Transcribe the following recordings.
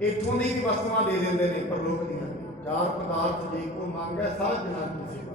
इत्थों दी भी वस्तुआं दे देंदे ने परलोक दियां। चार पदार्थ जे को मांगे साध जनान की सेवा,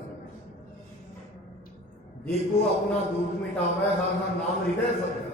जे को अपना दुख मिटावे हर हर नाम हृदय सतगुर।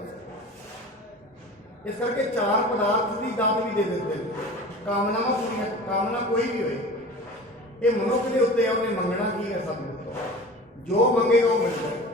इस करके चार पदार्थ की दात भी दे देते हैं। कामनावां पूरियां, कामना कोई भी होए, ये मनुख के उत्ते है, उन्हें मंगना की है सतगुर तो। जो मंगेगा वो मिल जाएगा,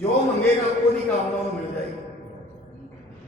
जो मंगेगा उसकी कामना वो मिल जाएगी।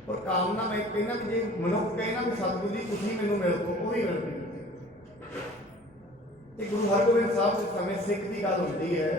और कामना मैं कहना कि जो मनुख कहे ना भी सतगुर जी तुसीं मैनूं मिल दो, वो भी मिलती। गुरु हरगोबिंद साहब के समय सिख की गल होती है।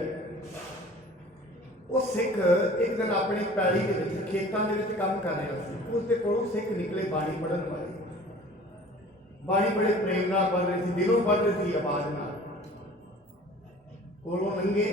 वो सिख एक दिन अपनी पैली के विच खेतों के काम कर रहा सी। उसके कोलों सिख निकले बाणी पढ़न वाले। बाणी बड़े प्रेम नाल पढ़ रहे थे, दिलों पढ़ रहे थे, आवाज नाल। कोलों लंघे,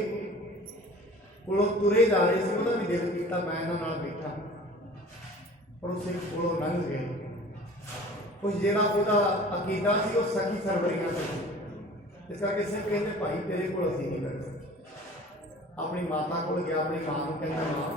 कोलों तुरे जा रहे थे, उहदा भी दिल कीता मैं इन्हां नाल बैठा, पर उस सिख कोलों लंघ गए। कुछ जिहड़ा उहदा अकीदा सी वो सखी सरवरियां सी। इस करके सिख कहते भाई तेरे को असीं नहीं कर सकते। अपनी माता को गया, अपनी मां को कहता मां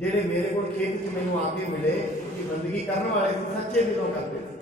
जेडे मेरे को खेत च मैनूं आके मिले कि बंदगी करने वाले सी, सच्चे दिलों करते थे,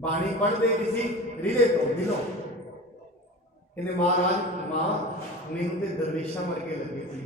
बाणी पढ़ते किसी हृदय तो दिलों। कहते महाराज मां मैनूं ते दरवेशां वर्गे लगे सी,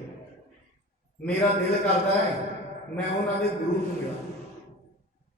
मेरा दिल करता है मैं उन्होंने गुरु को मिला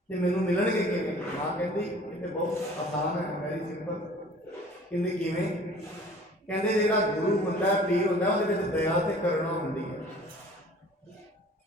कि मैनूं मिलणगे किवें। मां कहती ये बहुत आसान है, वेरी सिंपल। कहते किवें? कहते जिहड़ा गुरु हुंदा पीर हुंदा उहदे विच दया ते करुणा हुंदी है।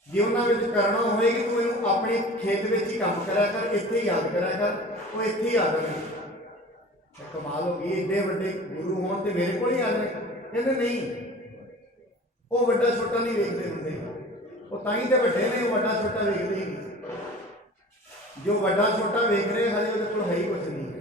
जे उन्हां विच करुणा होएगी तूं इहनूं अपने खेत विच ही काम करिया कर, इत्थे ही याद करिया कर, वो इत्थे ही आ जाणगे। कमाल हो गई, एडे वड्डे गुरु होण ते मेरे कोल ही आ जाणे। कहते नहीं, वो वड्डा छोटा नहीं वेखदे हुंदे, वो ताई ते वड्डे ने, वो वड्डा छोटा वेखदे ही नहीं। जो वड्डा छोटा वेख रहे हजे उहदे कोल है ही कुछ नहीं है।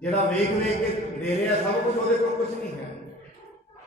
जिहड़ा वेख वेख के दे रहा सब कुछ उहदे कोल कुछ नहीं है।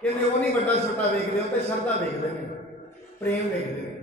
कहते वो नहीं वड्डा छोटा वेखदे, वो तो श्रद्धा वेखदे ने, प्रेम वेखदे ने।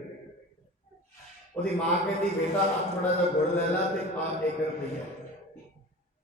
ਉਹਦੀ मां कहती बेटा थोड़ा जिहा गुड़ लै ला ते आप 1 रुपया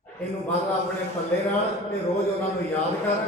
इनू बल अपने पल्ले नाल ते रोज़ उन्होंने याद कर,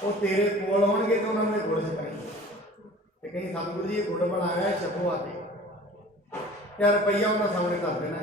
वो तेरे कोल आउणगे ते उन्होंने गुड़ छकाई ते कहीं सतगुरु जी गुड़ बनाया है छपो आके क्या रुपया उन्होंने सामने कर देना।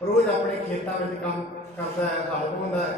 रोज़ अपने खेतों में काम करता है, हल बोंदा है,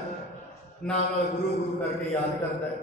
नाल गुरु गुरु करके याद करता है।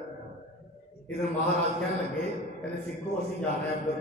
इधर महाराज कहने लगे कहते सिखो असीं जाना है उधर।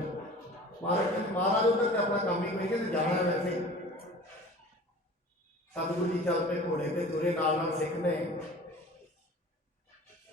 महाराज कहते महाराज उधर तो अपना काम ही कोई, कहते जाना है वैसे ही। सतगुरु जी चल पे घोड़े पे तुरे, नाल नाल सिख ने।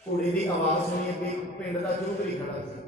घोड़े की आवाज़ सुनी, अगे पिंड का चौधरी खड़ा सी।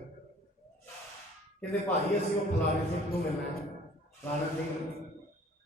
कहते भाई असीं वो फलाने सिंह नूं मिलना है, फलाने सिंह।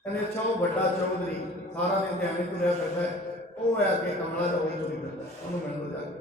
कहते अच्छा वो बड़ा चौधरी सारा दिन तो एवं तुरया फिरदा है, वो है अगे कमला जो वही तुरी फिरदा, उन्होंने मिल लो जाके।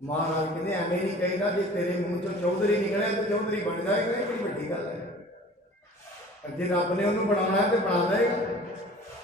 महाराज कहते एवं नहीं कहीदा, जे तेरे मूँह चो चौधरी निकले तो चौधरी बन जाएगा, ये बड़ी वड्डी गल है। जे रब ने उन्होंने बनाना है तो बना देगा।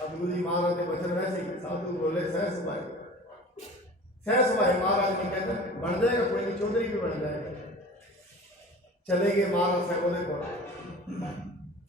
सतगुरु जी महाराज के वचन वैसे ही साधु बोले सह सुभाए, सह सुभाए। महाराज ने कहते बन जाएगा, कोई नहीं, चौधरी भी बन जाएगा। चले गए महाराज साहब ਉਹਦੇ ਕੋਲ,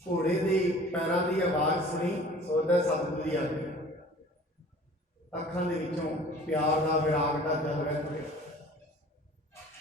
घोड़े की पैरों की आवाज़ सुनी, सोचता सतगुरु जी आ गए। अखां दे विचों प्यार का विराग का जल बह पड़े।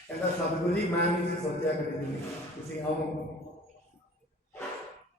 कहता सतगुरु जी मैं नहीं सोचा कभी जिंदगी तुसीं आओगे,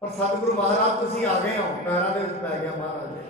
पर सतगुरु महाराज तुसीं आ गए हो। पैरों के पै गया महाराज ने।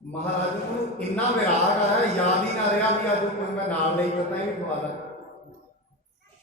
महाराज को इन्ना विराग आया, याद ही ना रहा भी अज कोई मैं नाल नहीं करता ही खवा दा।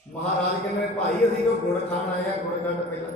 महाराज कहते भाई असीं तो गुड़ खाण आए हैं, गुड़ कट पहला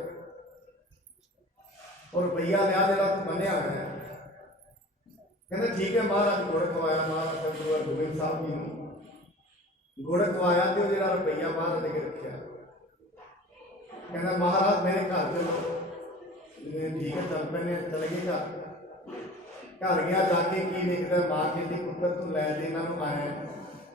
और रुपया लिया जो तू बनिया हुआ है। कहते ठीक है महाराज गुड़ खवाया। महाराज गुरु हरगोबिंद साहब जी ने गुड़ खवाया तो जो रुपया बाहर लेके रखा। कहना महाराज मेरे घर चलो। ठीक है चल पैने, चले गए घर। घर गया जाके की देखता, मां कहती पुत्र तू लै दे इन्हों आया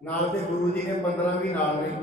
नाल ते गुरु जी ने 15 भी नाल नहीं,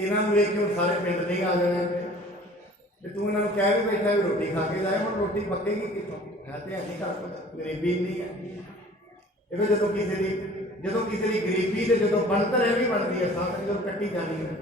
इन्हों वेख के सारे पिंड नहीं आ जाने। तू इन्हों कह भी बैठा भी रोटी खा के जाए, हम रोटी पकेगी कितों, है तो है नहीं घर कुछ, गरीबी नहीं है। देखो जो किसी की गरीबी तो जो बनतर है भी बनती है, साथ जो कट्टी जानी है।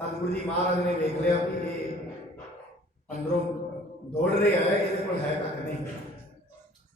सतगुरु जी महाराज ने देख लिया कि ये अंदरों दौड़ रहा है, ये को है कख नहीं।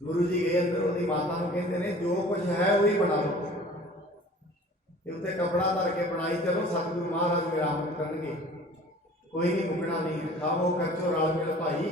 गुरु जी गए अंदर, वो माता को कहते हैं जो कुछ है वही बना लो, उत्ते कपड़ा धर के बनाई चलो, सतगुरु महाराज विराम करनगे। कोई नहीं मुकना नहीं है। खाओ खर्चो राल मिल भाई,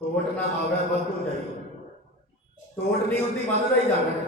टोट ना आवे बदो जाई। टोट नहीं होती बददा ही जाना है।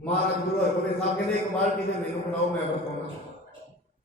महाराज गुरु हरगोबिंद साहब कहते एक बाल्टी से मैनू फड़ाओ मैं वरताउणा।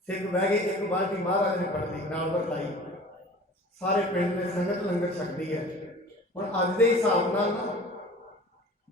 सिख बह गए, एक बाल्टी महाराज ने फड़ ली नाल वरताई। सारे पिंड में संगत लंगर छकदी है। हुण अज दे हिसाब नाल ना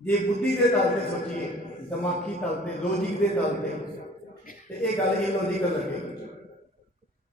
जे बुद्धि के तल से सोचीए, दिमागी तल से, लॉजिक के तल से, ये गल इलॉजिकल लगेगी।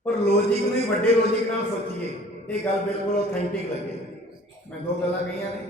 पर लॉजिक भी वड्डे लॉजिक नाल सोचीए, ये गल बिल्कुल ऑथेंटिक लगेगी। मैं दो गल्लां कहियां ने,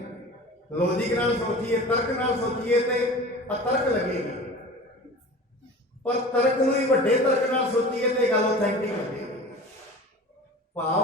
लॉजिक नाल सोचीए, तर्क नाल सोचीए ते अतर्क लगेगी। पर तर्क नूं ही वड्डे तर्क नाल सोचीए ते गल ऑथेंटिक लगेगी। भाव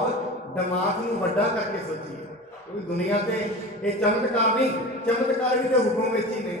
दिमाग नूं वड्डा करके सोचीए, क्योंकि दुनिया ते ये चमत्कार नहीं, चमत्कार भी तो हुक्म विच ही ने।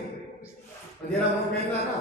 जिहड़ा मैं कहंदा ना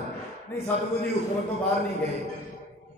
नहीं सतगुरु जी हुक्म तो बाहर नहीं गए,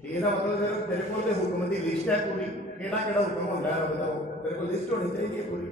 ਇਹਦਾ मतलब तेरे को तो हुक्म की लिस्ट है पूरी, ਕਿਹੜਾ हुक्म होंदा है रब दा, तेरे को लिस्ट होनी चाहिए पूरी।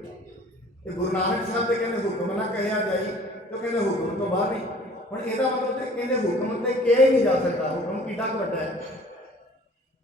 तो गुरु नानक साहब तो कहते हुक्म ना कहा जाए, तो कहते हुक्म तो बाहर नहीं। हुण ਇਹਦਾ मतलब तो कहते हुक्म तो कहा ही नहीं जा सकता, हुक्म कितना क वड्डा है।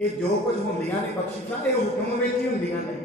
ये जो कुछ होंदियां ने बख्शिशां ये हुक्म में ही होंदियां ने,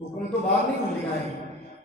हुक्म तो बाहर नहीं होंदियां।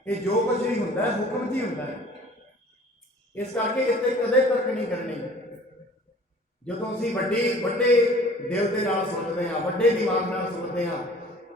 ये जो कुछ भी होंदा है हुक्म च ही होंदा है। इस करके इत्ते कदे तर्क नहीं करनी। ਜਦੋਂ ਅਸੀਂ ਵੱਡੇ ਦਿਲ ਦੇ ਨਾਲ ਸੁਣਦੇ ਹਾਂ, ਵੱਡੇ ਦਿਮਾਗ ਨਾਲ ਸੁਣਦੇ ਹਾਂ,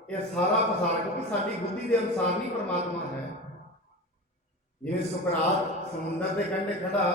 ਇਹ ਸਾਰਾ ਪਸਾਰ ਕਿਉਂਕਿ ਸਾਡੀ ਬੁੱਧੀ ਦੇ ਅਨੁਸਾਰ ਨਹੀਂ ਪਰਮਾਤਮਾ ਹੈ। ਜਿਵੇਂ ਸੁਕਰਾਤ ਸਮੁੰਦਰ ਦੇ ਕੰਢੇ ਖੜਾ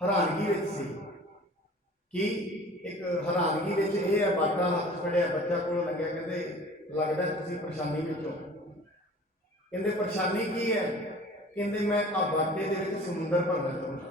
ਹੈਰਾਨਗੀ ਵਿੱਚ ਸੀ ਕਿ ਇੱਕ ਹੈਰਾਨਗੀ ਵਿੱਚ ਇਹ ਹੈ, ਬਾਟਾ ਹੱਥ ਫੜਿਆ, ਬੱਚਾ ਕੋਲ ਲੱਗਿਆ, ਕਹਿੰਦੇ ਲੱਗਦਾ ਤੁਸੀਂ ਪਰੇਸ਼ਾਨੀ ਵਿੱਚੋਂ। ਕਹਿੰਦੇ ਪਰੇਸ਼ਾਨੀ ਕੀ ਹੈ? ਕਹਿੰਦੇ मैं आ बाटे ਦੇ ਵਿੱਚ ਸਮੁੰਦਰ ਭਰਨਾ ਚਾਹੁੰਦਾ।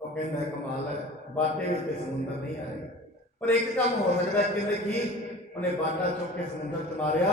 ਉਹ ਕਹਿੰਦਾ कमाल है, बाटे ਵਿੱਚ ਸਮੁੰਦਰ नहीं आएगा। पर एक काम हो सकता है, कहते कि उन्हें बाटा चुक के समुद्र च मारिया,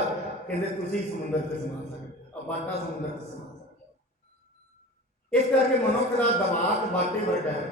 कहते तुसी समुद्र से समा सकते, अब बाटा समुद्र से समा सकते। इस करके मनुख का दिमाग बाटे वर्गा है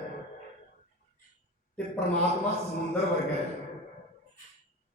ते परमात्मा समुद्र वर्गा है।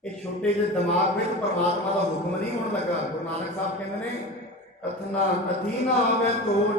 ये छोटे जे दिमाग में परमात्मा का हुक्म नहीं होने लगा। गुरु नानक साहब कहते हैं कथना कथी ना आवे तोट,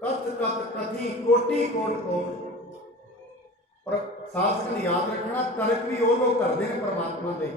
कथ कथ कथी कोटि कोट कोट। पर साथ में याद रखना, तर्क भी वो लोग करते हैं परमात्मा के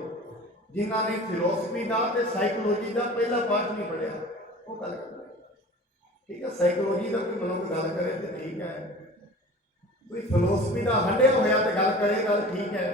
जिन्होंने फिलोसफी का ते साइकोलॉजी का पहला पाठ नहीं पढ़िया। वो गल करना ठीक है, साइकोलॉजी का कोई मनुख गल करे तो ठीक है, कोई फिलोसफी का हंडिया होया तो गल करे, गल ठीक है।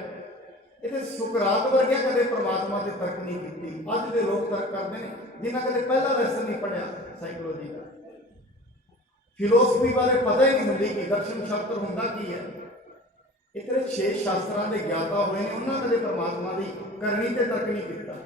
ये सुकरात वर्गिया कदे परमात्मा से तर्क नहीं की। अज के लोग तर्क करते हैं जिन्हें कदे पहला लैसन नहीं पढ़िया साइकोलॉजी का, फिलोसफी बारे पता ही नहीं होंगी कि दर्शन शास्त्र होंदा की है। एक छे शास्त्रां दे ज्ञाता हुए ने, उन्होंने कदे परमात्मा की करनी ते तर्क नहीं किया।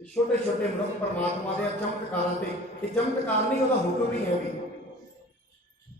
छोटे छोटे मनुख परमात्मा के चमत्कारां ते, ये चमत्कार नहीं वह हुक्म ही है भी।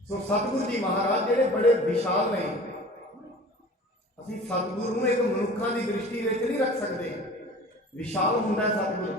सो सतगुरु जी महाराज जेडे बड़े विशाल ने, असीं सतगुरु नूं एक मनुखा की दृष्टि में नहीं रख सकते। विशाल हुंदा है सतगुरु,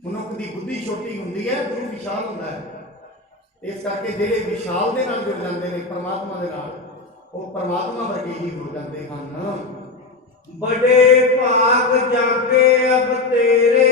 मनुख की बुद्धि छोटी हुंदी है, गुरु विशाल हुंदा है। इस करके जेडे विशाल दे नाल जुड़ जाते हैं परमात्मा दे नाल, वो परमात्मा वर्गे ही हो जाते हैं। बड़े भाग जागे अब तेरे,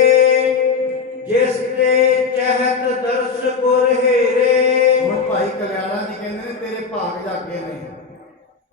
जिस ते चहत दर्श गुर हेरे। हुण भाई कल्याणा जी कहते हैं तेरे भाग जागे ने,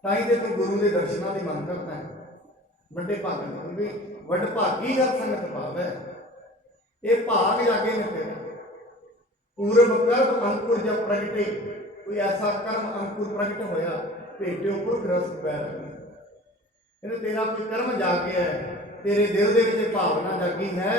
ताई ते तू गुरु के दर्शनों की मंग करता है। बड़े भाग ने, क्योंकि वड भागी हर संगत पावै। ये भाग जागे ने तेरे। पूर्व कर्म अंकुर जब प्रगटे, कोई ऐसा कर्म अंकुर प्रगट होया, भेटे उपर ग्रस पैर कहते तेरा कोई कर्म जाग गया है, तेरे दिल दे विच भावना जागी है,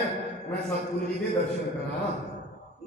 मैं सतगुरु जी के दर्शन करा।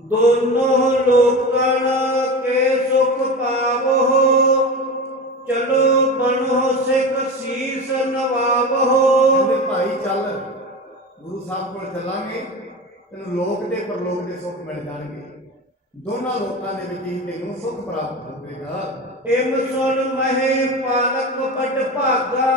दोनों लोकन के सुख पावो, चलो बनो सिख शीस नवावो। कहते भाई चल गुरु साहब को चलांगे, तेन लोक दे परलोक दे सुख मिल जाएंगे। दोनों लोगों के विच ही तेनों सुख प्राप्त होगा। इम सुन महे पालक पट भागा,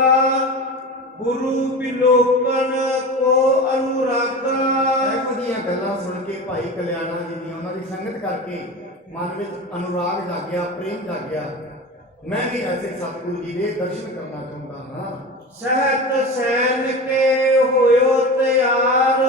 गुरु बिलोकन को अनुरागा। ਇਹੋ ਜਿਹੀਆਂ ਗੱਲਾਂ ਸੁਣ ਕੇ ਭਾਈ ਕਲਿਆਣਾ ਜੀ ਦੀ ਉਹਨਾਂ ਦੀ ਸੰਗਤ ਕਰਕੇ ਮਨ ਵਿੱਚ ਅਨੁਰਾਗ ਜਾਗਿਆ, ਪ੍ਰੇਮ ਜਾਗਿਆ। मैं भी ऐसे सतगुरु जी के दर्शन करना चाहता हाँ। सहत सैन के होयो तैयार,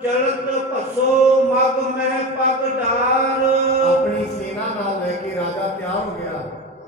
चलत पसो मग में पग डार। अपनी सेना नाल लेके राजा तैयार हो गया,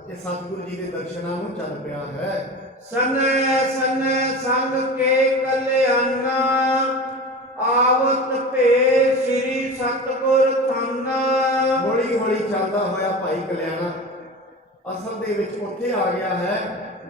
ते ਤੇ ਸਤਿਗੁਰੂ ਜੀ ਦੇ ਦਰਸ਼ਨਾਂ ਨੂੰ ਚੱਲ ਪਿਆ ਹੈ। ਸਨੈ ਸਨੈ ਸੰਗ ਕੇ ਕਲਿਆਣਾ ਆਵਤ ਭੇ ਸ੍ਰੀ ਸਤਿਗੁਰ ਥਾਨਾ। ਹੌਲੀ ਹੌਲੀ ਚੱਲਦਾ ਹੋਇਆ ਭਾਈ ਕਲਿਆਣਾ ਅਸਲ ਦੇ ਵਿੱਚ ਉੱਥੇ ਆ ਗਿਆ ਹੈ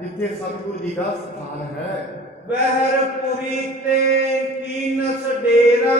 ਜਿੱਥੇ ਸਤਿਗੁਰੂ ਜੀ ਦਾ ਸਥਾਨ ਹੈ। ਬਹਿਰਪੁਰੀ ਤੇ ਕੀਨਸ ਡੇਰਾ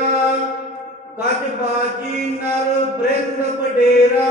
ਗਜ ਬਾਜੀ ਨਰ ਬ੍ਰਿੰਦ ਬਡੇਰਾ।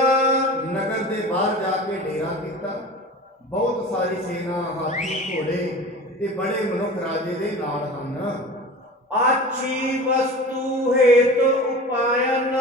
ਨਗਰ ਦੇ ਬਾਹਰ ਜਾ ਕੇ ਡੇਰਾ ਕੀਤਾ। ਬਹੁਤ ਸਾਰੀ ਸੇਨਾ, ਹਾਥੀ, ਘੋੜੇ ਤੇ ਬੜੇ ਮਨੁੱਖ ਰਾਜੇ ਦੇ ਨਾਲ ਹਨ। ਆਛੀ ਵਸਤੂ ਹੇਤ ਉਪਾਇਨ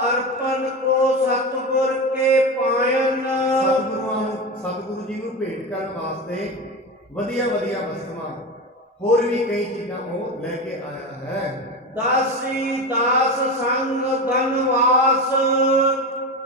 ਅਰਪਨ ਕੋ ਸਤਿਗੁਰ ਕੇ ਪਾਇਨ। ਸਤਿਗੁਰੂ ਜੀ ਨੂੰ ਭੇਟ ਕਰਨ ਵਾਸਤੇ ਵਧੀਆ ਵਧੀਆ ਵਸਤੂਆਂ ਹੋਰ ਵੀ ਕਈ ਚੀਜ਼ਾਂ ਉਹ ਲੈ ਕੇ ਆਇਆ ਹੈ। ਦਾਸੀ ਦਾਸ ਸੰਗ ਬਨਵਾਸ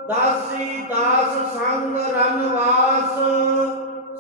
ਦਾਸੀ ਦਾਸ ਸੰਗ ਰਨਵਾਸ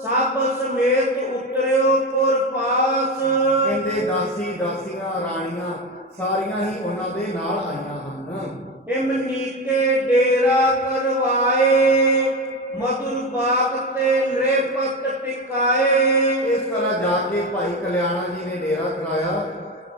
ਸਭ ਸਮੇਤ ਉਤਰਿਓ ਪੁਰ ਪਾਸ। ਕਹਿੰਦੇ ਦਾਸੀ ਦਾਸੀਆਂ ਰਾਣੀਆਂ ਸਾਰੀਆਂ ਹੀ ਉਹਨਾਂ ਦੇ ਨਾਲ ਆਈਆਂ ਹਨ। ਇਮਨੀ ਕੇ ਡੇਰਾ ਕਰਵਾਏ ਮਧੁਰ ਬਾਗ ਤੇ ਨ੍ਰਿਪਤ ਟਿਕਾਏ। ਇਸ ਤਰ੍ਹਾਂ ਜਾ ਕੇ ਭਾਈ ਕਲਿਆਣਾ ਜੀ ਨੇ ਡੇਰਾ ਕਰਾਇਆ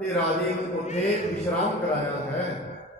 ਤੇ ਰਾਜੇ ਨੂੰ ਉੱਥੇ ਵਿਸ਼ਰਾਮ ਕਰਾਇਆ ਹੈ।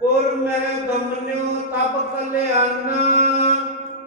ਪੁਰ ਮੈਂ ਗਮਨਿਓ ਤਬ ਕਲਿਆਣਾ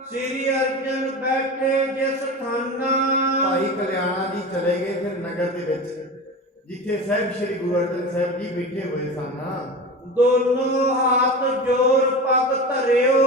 ਸ੍ਰੀ ਅਰਜਨ ਬੈਠੇ ਜਿਸ ਥਾਨਾ। ਭਾਈ ਕਲਿਆਣਾ ਜੀ ਚਲੇ ਗਏ ਫਿਰ ਨਗਰ ਦੇ ਵਿੱਚ ਜਿੱਥੇ ਸਾਹਿਬ ਸ੍ਰੀ ਗੁਰੂ ਅਰਜਨ ਸਾਹਿਬ ਜੀ ਬੈਠੇ ਹੋਏ ਸਨ। ਦੋਨੋਂ ਹੱਥ ਜੋੜ ਪਗ ਧਰਿਓ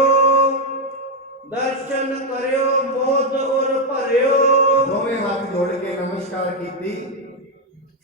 ਦਰਸ਼ਨ ਕਰਿਓ ਮੋਦ ਉਰ ਭਰਿਓ। ਦੋਵੇਂ ਹੱਥ ਜੋੜ ਕੇ ਨਮਸਕਾਰ ਕੀਤੀ,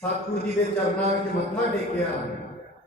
ਸਤਿਗੁਰੂ ਜੀ ਦੇ ਚਰਨਾਂ ਵਿੱਚ ਮੱਥਾ ਟੇਕਿਆ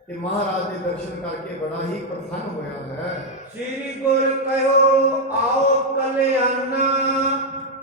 ਤੇ ਮਹਾਰਾਜ ਦੇ ਦਰਸ਼ਨ ਕਰਕੇ ਬੜਾ ਹੀ ਪ੍ਰਸੰਨ ਹੋਇਆ ਹੈ। ਸ੍ਰੀ ਗੁਰ ਕਹਿਓ ਆਓ ਕਲਿਆਣਾ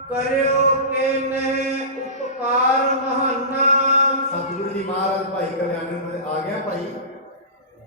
ਕਰਿਓ ਕਿਨੇ ਉਪਕਾਰ ਮਹਾਨਾ। ਸਤਿਗੁਰੂ ਜੀ ਮਹਾਰਾਜ ਭਾਈ ਕਲਿਆਣ ਨੂੰ ਆ ਗਿਆ। ਭਾਈ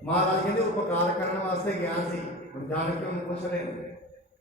ਮਹਾਰਾਜ ਕਹਿੰਦੇ ਉਪਕਾਰ ਕਰਨ ਵਾਸਤੇ ਗਿਆ ਸੀ। ਹੁਣ ਜਾਣ ਕੇ ਉਹਨੂੰ ਪੁੱਛ ਰਹੇ ਨੇ,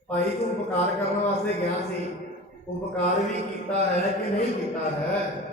ਭਾਈ ਤੂੰ ਉਪਕਾਰ ਕਰਨ ਵਾਸਤੇ ਗਿਆ ਸੀ, ਉਪਕਾਰ ਵੀ ਕੀਤਾ ਹੈ ਕਿ ਨਹੀਂ ਕੀਤਾ ਹੈ?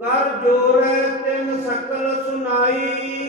ਕਰ ਜੋਰੇ ਤਿੰਨ ਸਕਲ ਸੁਨਾਈ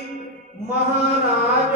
ਮਹਾਰਾਜ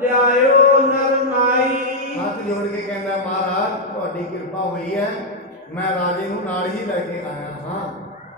ਲਿਆਇਓ ਨਰ ਨਾਈ। ਹੱਥ ਜੋੜ ਕੇ ਕਹਿੰਦਾ ਮਹਾਰਾਜ ਤੁਹਾਡੀ ਕਿਰਪਾ ਹੋਈ ਹੈ, ਮੈਂ ਰਾਜੇ ਨੂੰ ਨਾਲ ਹੀ ਲੈ ਕੇ ਆਇਆ ਹਾਂ।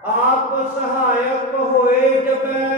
ਆਪ ਸਹਾਇਕ ਹੋਏ ਜਬੈ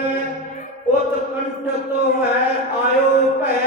ਉਤਕੰਠ ਤੋਂ ਹੈ ਆਇਓ ਭੈ।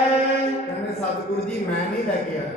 ਕਹਿੰਦੇ ਸਤਿਗੁਰੂ ਜੀ ਮੈਂ ਨਹੀਂ ਲੈ ਕੇ ਆਇਆ,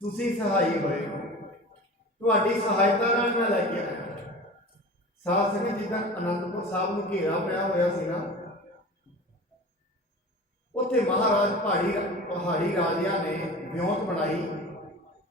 ਤੁਸੀਂ ਸਹਾਈ ਹੋਏ ਹੋ, ਤੁਹਾਡੀ ਸਹਾਇਤਾ ਨਾਲ ਮੈਂ ਲੈ ਕੇ ਆਇਆ। ਸਾਧ ਸੰਗਤ ਜਿੱਦਾਂ ਅਨੰਦਪੁਰ ਸਾਹਿਬ ਨੂੰ ਘੇਰਾ ਪਿਆ ਹੋਇਆ ਸੀ ਨਾ, ਉੱਥੇ ਮਹਾਰਾਜ ਪਹਾੜੀ ਰਾਜਿਆਂ ਨੇ ਵਿਉਂਤ ਬਣਾਈ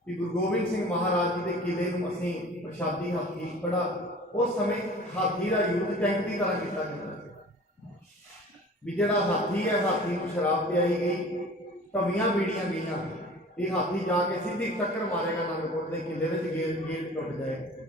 ਕਿ ਗੁਰੂ ਗੋਬਿੰਦ ਸਿੰਘ ਮਹਾਰਾਜ ਜੀ ਦੇ ਕਿਲੇ ਨੂੰ ਅਸੀਂ ਪ੍ਰਸ਼ਾਦੀ ਹਾਥੀ ਬੜਾ ਉਸ ਸਮੇਂ ਹਾਥੀ ਦਾ ਯੂਜ਼ ਟੈਂਕ ਦੀ ਤਰ੍ਹਾਂ ਕੀਤਾ ਜਾਂਦਾ ਸੀ ਵੀ ਜਿਹੜਾ ਹਾਥੀ ਹੈ, ਹਾਥੀ ਨੂੰ ਸ਼ਰਾਬ ਪਿਆਈ ਗਈ, ਧਵੀਆਂ ਬੀੜੀਆਂ ਗਈਆਂ, ਇਹ ਹਾਥੀ ਜਾ ਕੇ ਸਿੱਧੀ ਟੱਕਰ ਮਾਰੇਗਾ ਅਨੰਦਪੁਰ ਦੇ ਕਿਲੇ ਵਿੱਚ, ਗੇਟ ਟੁੱਟ ਜਾਏ।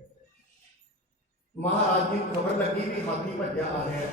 ਮਹਾਰਾਜ ਜੀ ਨੂੰ ਖਬਰ ਲੱਗੀ ਵੀ ਹਾਥੀ ਭੱਜਿਆ ਆ ਰਿਹਾ ਹੈ।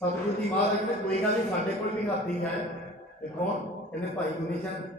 ਸਤਿਗੁਰੂ ਜੀ ਮਹਾਰਾਜ ਕਹਿੰਦੇ ਕੋਈ ਗੱਲ ਨਹੀਂ, ਸਾਡੇ ਕੋਲ ਵੀ ਹਾਥੀ ਹੈ। ਤੇ ਕੌਣ? ਕਹਿੰਦੇ ਭਾਈ ਗੁਨੀ ਚੰਦ।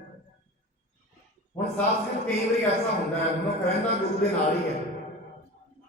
ਹੁਣ ਸਾਧ ਸੰਗਤ ਕਈ ਵਾਰੀ ਐਸਾ ਹੁੰਦਾ ਹੈ ਮਨੁੱਖ ਰਹਿੰਦਾ ਗੁਰੂ ਦੇ ਨਾਲ ਹੀ ਹੈ,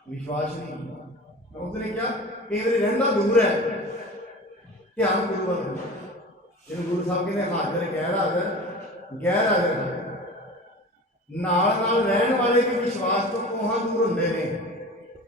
ਵਿਸ਼ਵਾਸ ਨਹੀਂ ਹੁੰਦਾ। ਉਸਨੇ ਕਿਹਾ ਕਈ ਵਾਰੀ ਰਹਿੰਦਾ ਦੂਰ ਹੈ, ਧਿਆਨ ਗੁਰੂ ਵੱਲ ਹੁੰਦਾ। ਜਿਹਨੂੰ ਗੁਰੂ ਸਾਹਿਬ ਕਹਿੰਦੇ ਹਾਜ਼ਰ ਗੈਰ ਹਾਜ਼ਰ, ਗੈਰ ਹਾਜ਼ਰ ਨਾਲ ਨਾਲ ਰਹਿਣ ਵਾਲੇ ਵੀ ਵਿਸ਼ਵਾਸ ਤੋਂ ਕੋਹਾਂ ਦੂਰ ਹੁੰਦੇ ਨੇ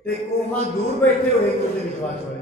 ਤੇ ਕੋਹਾਂ ਦੂਰ ਬੈਠੇ ਹੋਏ ਗੁਰੂ ਦੇ ਵਿਸ਼ਵਾਸ ਵਾਲੇ।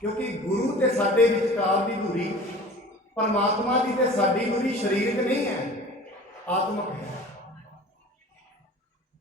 ਕਿਉਂਕਿ ਗੁਰੂ ਤੇ ਸਾਡੇ ਵਿਚਕਾਰ ਦੀ ਦੂਰੀ, ਪਰਮਾਤਮਾ ਦੀ ਤੇ ਸਾਡੀ ਦੂਰੀ ਸਰੀਰਕ ਨਹੀਂ ਹੈ, ਆਤਮਿਕ ਹੈ।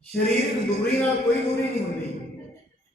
ਸਰੀਰਕ ਦੂਰੀ ਨਾਲ ਕੋਈ ਦੂਰੀ ਨਹੀਂ ਹੁੰਦੀ।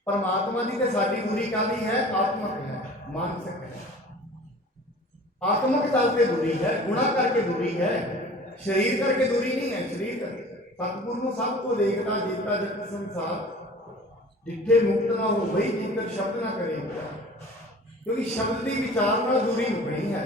ਪਰਮਾਤਮਾ ਦੀ ਤੇ ਸਾਡੀ ਦੂਰੀ ਕਾਹਦੀ ਹੈ? ਆਤਮਿਕ ਹੈ, ਮਾਨਸਿਕ ਹੈ। ਆਤਮਿਕ ਤਲ ਤੇ ਦੂਰੀ ਹੈ, ਗੁਣਾ ਕਰਕੇ ਦੂਰੀ ਹੈ, ਸਰੀਰ ਕਰਕੇ ਦੂਰੀ ਨਹੀਂ ਹੈ। ਸਰੀਰ ਸਤਿਗੁਰੂ ਨੂੰ ਸਭ ਕੋ ਦੇਖਦਾ ਜੀਤਾ ਜਗਤ ਸੰਸਾਰ, ਜਿੱਥੇ ਮੁਕਤ ਨਾ ਹੋ ਬਈ ਜੇਕਰ ਸ਼ਬਦ ਨਾ ਕਰੇ। ਕਿਉਂਕਿ ਸ਼ਬਦ ਦੀ ਵਿਚਾਰ ਨਾਲ ਦੂਰੀ ਮੁਕਣੀ ਹੈ।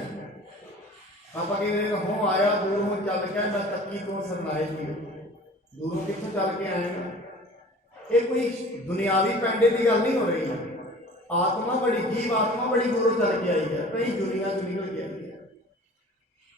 ਆਪਾਂ ਕਹਿੰਦੇ ਹੋ ਆਇਆ ਦੂਰੋਂ ਚੱਲ ਕੇ ਮੈਂ ਤੱਕੀ ਤੋਂ ਸਰਨਾਏ ਜੀ, ਦੂਰੋਂ ਕਿੱਥੋਂ ਚੱਲ ਕੇ ਆਏ ਨਾ। ਇਹ ਕੋਈ ਦੁਨਿਆਵੀ ਪੈਂਡੇ ਦੀ ਗੱਲ ਨਹੀਂ ਹੋ ਰਹੀ ਹੈ। ਆਤਮਾ ਬੜੀ, ਜੀਵ ਆਤਮਾ ਬੜੀ ਦੂਰੋਂ ਚੱਲ ਕੇ ਆਈ ਹੈ, ਕਈ ਦੁਨੀਆ ਚ ਨਿਕਲ ਕੇ ਆਈ ਹੈ।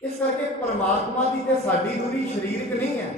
ਇਸ ਕਰਕੇ ਪਰਮਾਤਮਾ ਦੀ ਤੇ ਸਾਡੀ ਦੂਰੀ ਸਰੀਰਕ ਨਹੀਂ ਹੈ,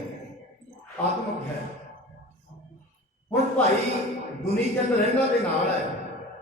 ਆਤਮਿਕ ਹੈ। ਹੁਣ ਭਾਈ ਦੁਨੀ ਚੰਦ ਰਹਿੰਦਾ ਦੇ ਨਾਲ ਹੈ,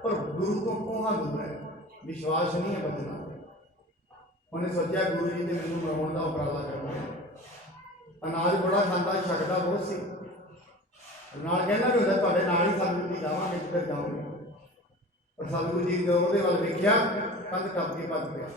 ਪਰ ਗੁਰੂ ਤੋਂ ਕੋਹਾਂ ਦੂਰ ਹੈ, ਵਿਸ਼ਵਾਸ ਨਹੀਂ ਹੈ ਬਚਣਾ। ਉਹਨੇ ਸੋਚਿਆ ਗੁਰੂ ਜੀ ਨੇ ਮੈਨੂੰ ਮਰਾਉਣ ਦਾ ਉਪਰਾਲਾ ਕਰਨਾ। ਅਨਾਜ ਬੜਾ ਖਾਂਦਾ, ਛਕਦਾ ਬਹੁਤ ਸੀ, ਨਾਲ ਕਹਿੰਦਾ ਵੀ ਹੁੰਦਾ ਤੁਹਾਡੇ ਨਾਲ ਹੀ ਸਤਿਗੁਰੂ ਜੀ ਜਾਵਾਂਗੇ ਜਿੱਧਰ ਜਾਓਗੇ। ਪਰ ਸਤਿਗੁਰੂ ਜੀ ਜਦੋਂ ਉਹਦੇ ਵੱਲ ਵੇਖਿਆ ਕੰਧ ਟੱਪ ਕੇ ਭੱਜ ਪਿਆ।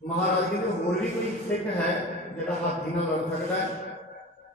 ਮਹਾਰਾਜ ਕਹਿੰਦੇ ਹੋਰ ਵੀ ਕੋਈ ਸਿੱਖ ਹੈ ਜਿਹੜਾ ਹਾਥੀ ਨਾਲ ਲੜ ਸਕਦਾ ਹੈ?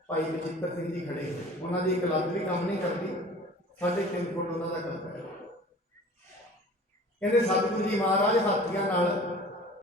ਭਾਈ ਬਚਿੱਤਰ ਸਿੰਘ ਜੀ ਖੜੇ, ਉਹਨਾਂ ਦੀ ਇੱਕ ਲੱਤ ਵੀ ਕੰਮ ਨਹੀਂ ਕਰਦੀ, 3.5 ਫੁੱਟ ਉਹਨਾਂ ਦਾ ਕਰਦਾ ਹੈ। ਕਹਿੰਦੇ ਸਤਿਗੁਰੂ ਜੀ ਮਹਾਰਾਜ ਹਾਥੀਆਂ ਨਾਲ